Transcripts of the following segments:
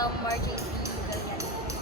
from Margie P. Villan.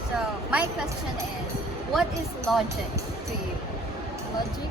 So my question is, what is logic to you? Logic?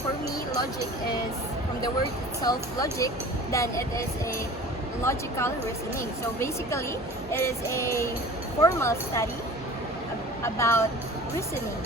For me, logic is from the word itself, logic. Then it is a logical reasoning. So basically, it is a formal study about reasoning.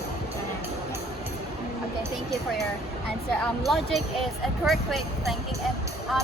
Okay, thank you for your answer. Logic is a correct way of thinking, and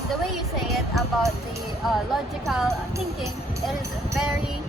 the way you say it about the logical thinking, it is a very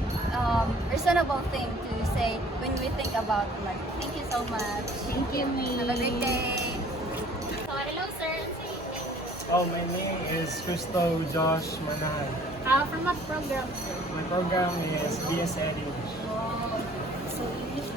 reasonable thing to say when we think about logic. Thank you so much. Thank you, May. Have a great day. So, hello, sir. Oh, my name is Christo Josh Manahan. From what program, sir? My program is BS English. Oh, so English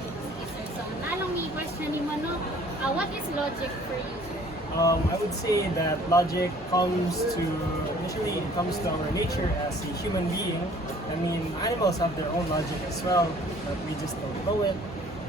is sir. So, nalong may question ni mo, no? What is logic for you, sir? I would say that logic initially it comes to our nature as a human being. I mean, animals have their own logic as well, but we just don't know it.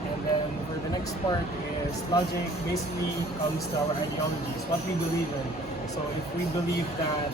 And then for the next part is logic basically comes to our ideologies, what we believe in. So if we believe that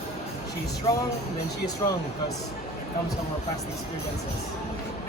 she's strong, then she is strong because it comes from our past experiences.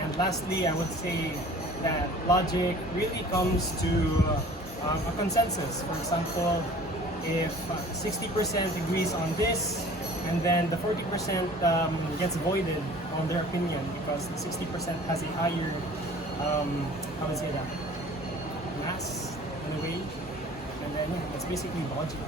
And lastly, I would say that logic really comes to a consensus. For example, if 60% agrees on this, and then the 40% gets voided on their opinion because the 60% has a higher, how would I say that, mass in a way, and then yeah, it's basically logic.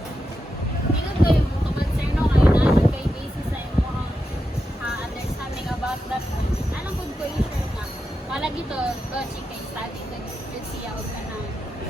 Tingnan ko yung tuman, sir, no? Kayo na, kay basis sa yung understanding about that. Alam ko yung sir nga. Wala dito, logic kay study to siya o ka na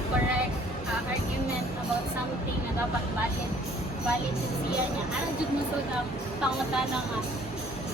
correct argument about something na dapat valid to siya niya. Alam dito mo so na pangutana nga,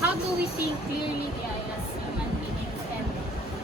how do we think clearly as human beings and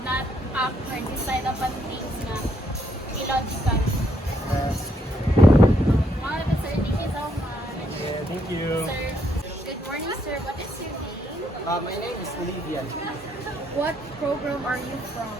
not act or decide upon things na illogical? Mga sir, thank you so much. Yeah, thank you. Sir, good morning, sir. What is your name? My name is Olivia. What program are you from?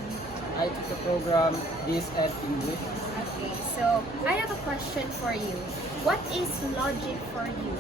I took the program BS English. Okay, so I have a question for you. What is logic for you?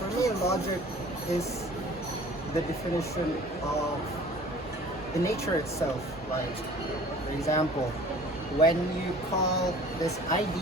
For me, logic is the definition of the nature itself. Like, for example, when you call this ID,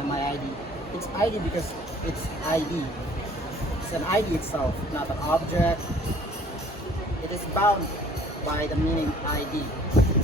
MIID, it's ID because it's ID. It's an ID itself, not an object. It is bound by the meaning ID.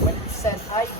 When it said ID,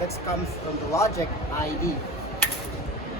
that comes from the logic ID.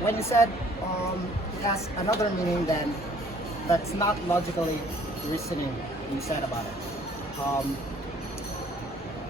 When you said it has another meaning, then that's not logically reasoning you said about it.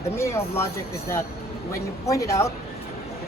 The meaning of logic is that when you point it out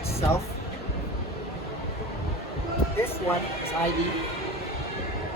itself, this one is ID,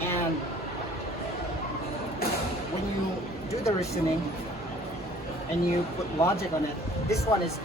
and when you do the reasoning and you put logic on it, this one is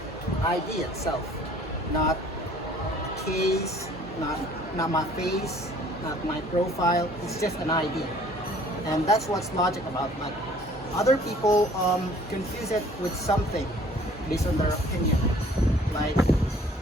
ID itself, not a case, not my face, not my profile. It's just an ID, and that's what's logic about. But other people confuse it with something based on their opinion. Like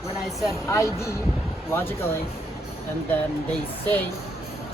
when I said ID logically, and then they say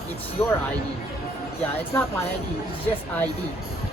it's your ID. Yeah, it's not my ID. It's just ID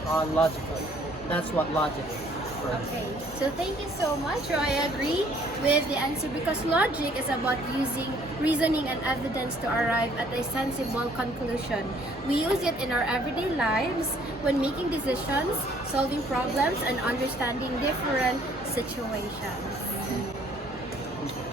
logically. That's what logic is. Okay, so thank you so much. So I agree with the answer because logic is about using reasoning and evidence to arrive at a sensible conclusion. We use it in our everyday lives when making decisions, solving problems, and understanding different situations.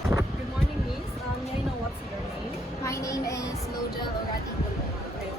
Good morning, Miss. May I know what's your name? My name is Lojel Orati. Okay.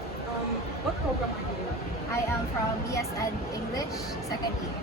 What program are you in? I am from BSN English, second year.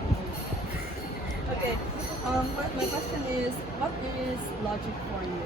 Okay. My question is, what is logic for you?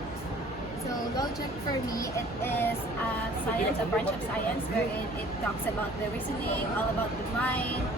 So logic for me, it is a science, a branch of science where it talks about the reasoning, all about the mind.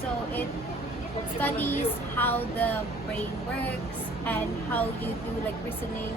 So it studies how the brain works and how you do like reasoning,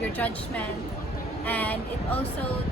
your judgment, and it also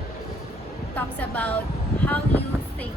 talks about how you think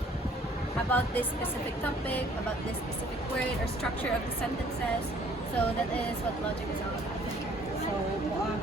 about this specific topic, about this specific word or structure of the sentences. So that is what logic is all about.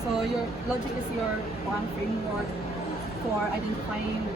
So your logic is your one framework for identifying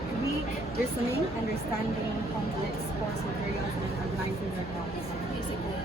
reasoning, understanding complex force materials, and organizing their thoughts. Basically.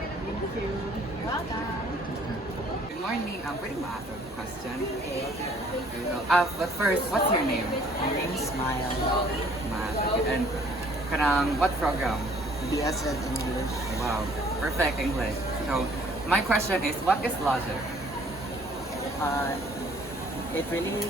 Thank you. You're welcome. Good morning. I'm pretty math of the question. But first, what's your name? My name is Smile. Math. Okay. And what program? BSN English. Wow, perfect English. So my question is, what is logic? It really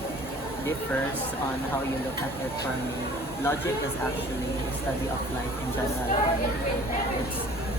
differs on how you look at it. For me, logic is actually a study of life in general.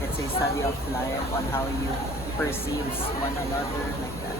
It's a study of life on how you perceive one another like that.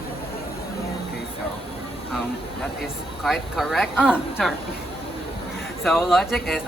Okay, so that is quite correct. Sure. So logic is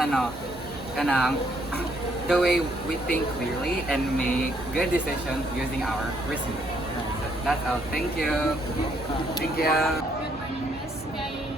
the way we think clearly and make good decisions using our reasoning. So that's all. Thank you. Thank you. Good morning, Miss. May I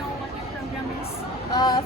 know what your program is?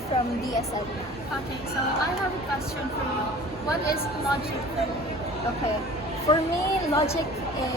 From DSL. Okay, so I have a question for you. What is logic for you? Okay. For me, logic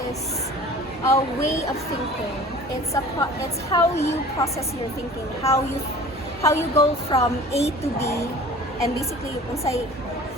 is a way of thinking. It's how you process your thinking, how you go from A to B, and basically unsay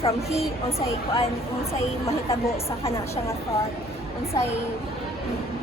from unsay mahitabo sa kana siya nga thought, unsay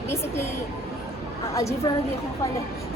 basically algebra gyud kung kuan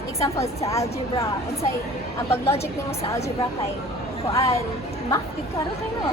example sa algebra, unsay ang pag-logic nimo sa algebra kay kuan math gid karo kay no.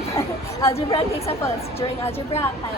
Algebra ang example during algebra kay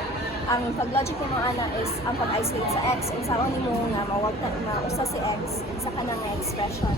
ang pag-logic nimo ana is ang pag-isolate sa x unsaon nimo nga mawag ta mausa si x sa kanang expression.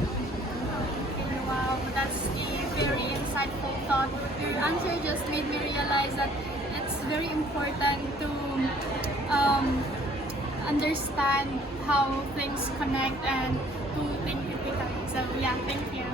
Okay, wow, that's a very insightful thought. Your answer just made me realize that it's very important to understand how things connect and to think critically. So yeah, thank you.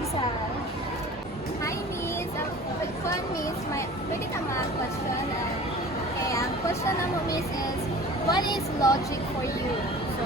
Isa Hi, Miss. Kuan Miss, pwede ka question. Okay, ang question na mo, Miss, is what is logic for you? So,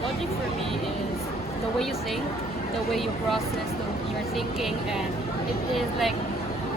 logic for me is the way you think, the way you process your thinking, and it is like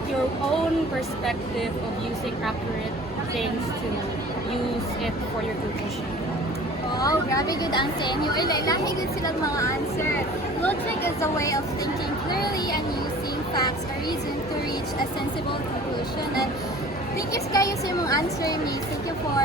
your own perspective of using accurate things to use it for your conclusion. Oh, grabe good ang sa inyo. Lahi good silang mga answer. Logic is a way of thinking clearly and using facts or reason to reach a sensible conclusion. And thank you kayo sa imong answer, Miss. Thank you for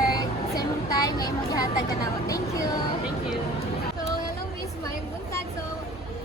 sa imong time nga imong gihatag na ako. Thank you. Thank you. So, hello, Miss. Maring buntag. So,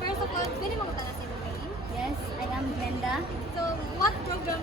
first of all, pwede mo kutana sa imong name? Yes, I am Glenda. So, what program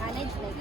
college, like,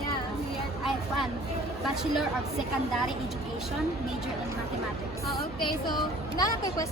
I have Bachelor of Secondary Education, major in mathematics. Okay, so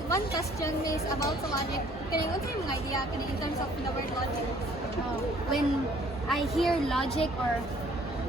one question is about sa logic. Kaya ano yung mga idea in terms of the word logic? When I hear logic, or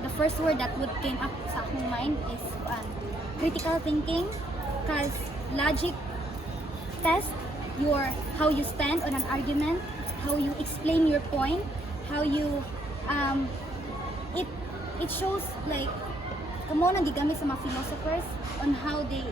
the first word that would came up sa akong mind is critical thinking, because logic test how you stand on an argument, how you explain your point, how you it shows like kamo nang gigamit sa mga philosophers on how they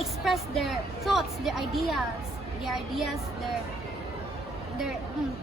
express their thoughts, their ideas,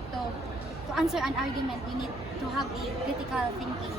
to answer an argument, you need to have a critical thinking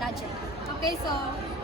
logic. Okay, so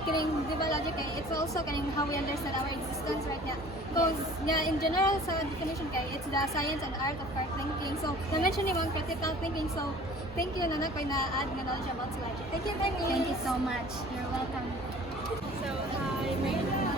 kining di ba logic kay it's also kining how we understand our existence right now. Because in general sa definition kay it's the science and art of correct thinking. So na-mention yung critical thinking. So thank you na koy na add nga knowledge about logic. Thank you, Thank you so much. You're welcome. So, hi, may I know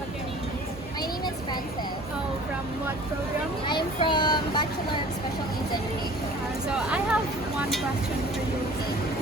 what your name is? My name is Frances. Oh, from what program? I am from Bachelor of Special Needs Education. So, I have one question for you.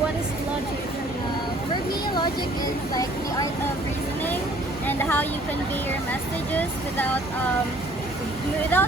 What is logic for you? For me, logic is like the art of reasoning and how you convey your messages without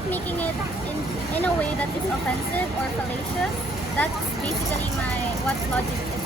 making it in a way that is offensive or fallacious. That's basically what logic is.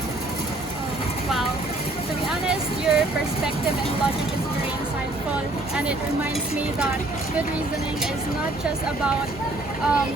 Wow. To be honest, your perspective and logic is very insightful, and it reminds me that good reasoning is not just about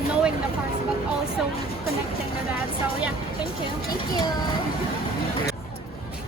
knowing the facts, but also connecting with that. So yeah, thank you. Thank you.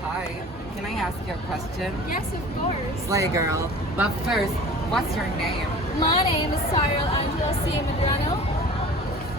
Hi, can I ask you a question? Yes, of course. Slay girl. But first, what's your name? My name is Cyril Angelo C. Medrano,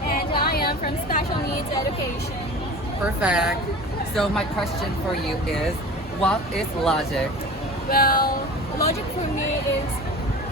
and I am from Special Needs Education. Perfect. So my question for you is, what is logic? Well, logic for me is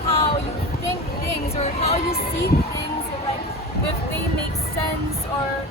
how you think things or how you see things, like if they make sense or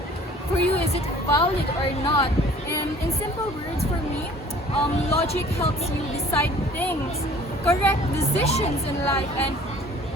for you is it valid or not. And in simple words, for me, logic helps you decide things, correct decisions in life, and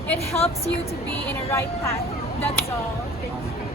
it helps you to be in a right path. That's all.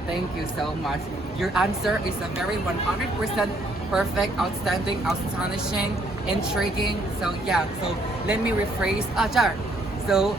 Thank you so much. Your answer is a very 100% perfect, outstanding, astonishing, intriguing. So yeah, so let me rephrase. So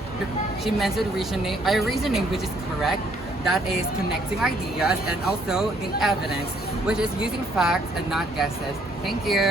she mentioned reasoning, which is correct. That is connecting ideas, and also the evidence, which is using facts and not guesses. Thank you.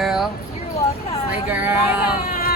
You're welcome. Bye, girl. Bye, guys.